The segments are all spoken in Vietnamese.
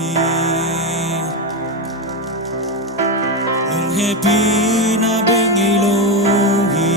hi nung happy na bengi lo hi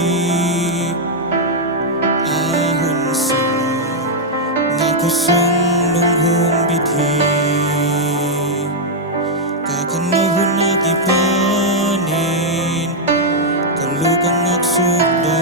ahun sim nga kusung nung hum bit hi kakanohun na kipanin kalukang aksukdo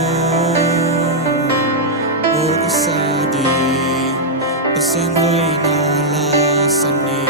o kasadi pasen hoy na lasani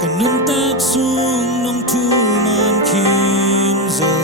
kanun tak sung nong tu man kim zo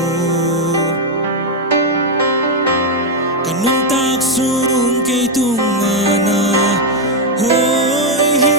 kanun tak sung kay tungana hoy hi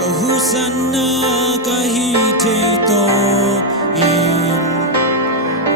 kahusan na kahitay to in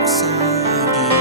sagi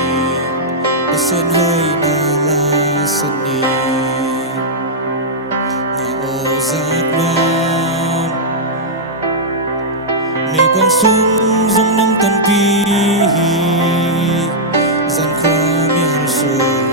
pasen hoy na lasani na ozak nam may quang sung dòng nâng tân pi gian khoa mi hal sung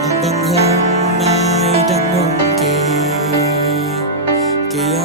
nang bang hong nai dang mong ke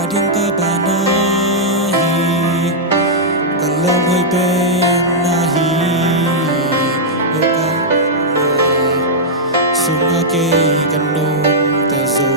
ading ka banahi kalom hoy pen nahi o ka sunga ke kanong tazo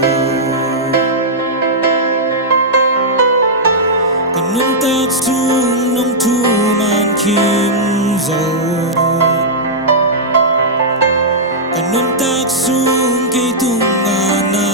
kanun tak sung nong tu man kim zo kanun tak sung kay tungana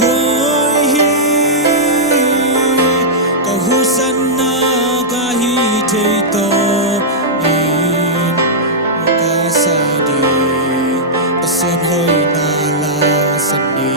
hoy hi kahusan na kahitay to in makasadi pasen hoy na lasani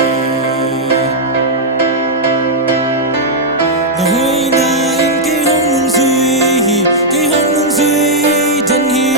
na hoy na in kay hong nung duy kay hong nung duy dan hi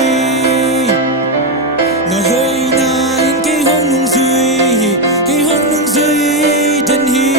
na hoy na in kay hong nung duy kay hong nung duy dan hi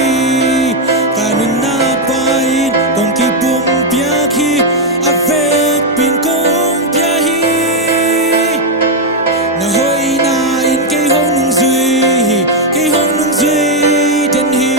kanun na pain kong kipum piak hi afek pin kong pia hi na hoy na in kay hong nung duy kay hong nung duy dan hi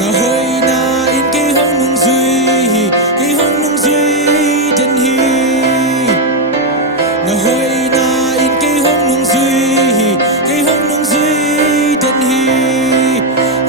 na hoy na in kay hong nung duy kay hong nung duy dan hi na hoy na in kay hong nung duy kay hong nung duy dan hi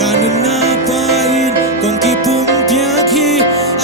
kanun na pain kong kipum piak hi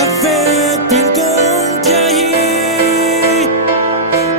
afek pin kong pia hi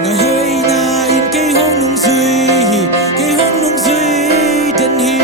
na hoy na in kay hong nung duy kay hong nung duy dan hi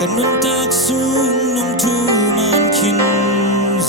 kanun tak sung nong tu man kin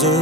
zo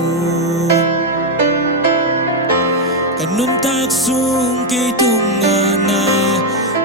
kanun tak sung kay tungana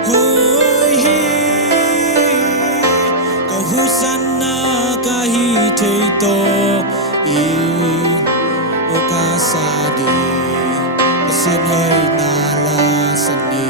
hoy hi kahusan na kahitay to in o kasadi pasen hoy na lasani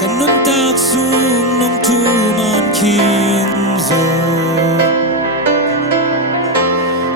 kanun tak sung nong tu man kim zo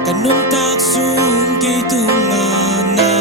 kanun tak sung kay tungana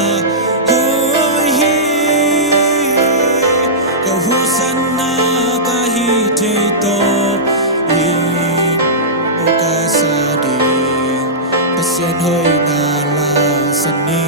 hoy hi kahusan na kahitay to in o kasadi pasen hoy na lasani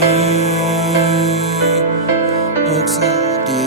ok sadi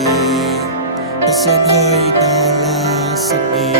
pasen hoy na lasani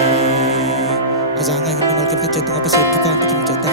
azang ngay mình ngồi kiếm khách chơi tung apa sih tukang bikin cerita